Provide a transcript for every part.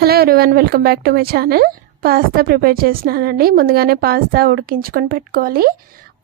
Hello everyone, welcome back to my channel. Pasta prepare చేసినానండి. ముందుగానే pasta ఉడికించుకొని పెట్టుకోవాలి.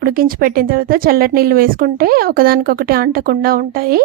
ఉడికించి పెట్టిన తర్వాత చల్లటి నీళ్ళు వేసుకుంటే ఒకదానికొకటి అంటకుండా ఉంటాయి.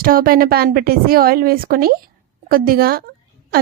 స్టవ్ పైన ప్యాన్ పెట్టేసి ఆయిల్ వేసుకొని కొద్దిగా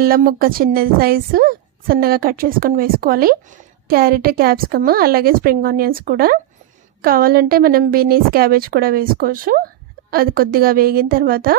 అల్లం ముక్క చిన్నది సైజు సన్నగా కట్ చేసుకొని వేసుకోవాలి. క్యారెట్, క్యాప్సికమ్, అలాగే స్ప్రింగ్ ఆనియన్స్ కూడా కావాలంటే మనం బీనీస్, క్యాబేజ్ కూడా వేసుకోవచ్చు. అది కొద్దిగా వేగిన తర్వాత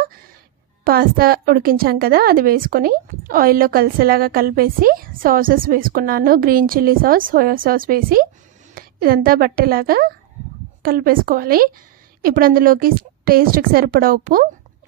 పాస్తా ఉడికించాం కదా, అది వేసుకొని ఆయిల్లో కలిసేలాగా కలిపేసి సాసెస్ వేసుకున్నాను. Green chilli sauce, soya sauce వేసి ఇదంతా పట్టేలాగా కలిపేసుకోవాలి. ఇప్పుడు అందులోకి టేస్ట్కి సరిపడా ఉప్పు,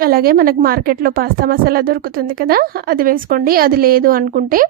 అలాగే మనకు మార్కెట్లో పాస్తా మసాలా దొరుకుతుంది కదా, అది వేసుకోండి. అది లేదు అనుకుంటే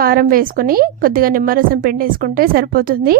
కారం వేసుకొని కొద్దిగా నిమ్మరసం పిండి వేసుకుంటే సరిపోతుంది.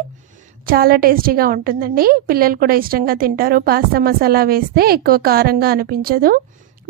చాలా టేస్టీగా ఉంటుందండి. పిల్లలు కూడా ఇష్టంగా తింటారు. పాస్తా మసాలా వేస్తే ఎక్కువ కారంగా అనిపించదు.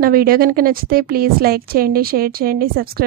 నా వీడియో కనుక నచ్చితే ప్లీజ్ లైక్ చేయండి, షేర్ చేయండి, సబ్స్క్రైబ్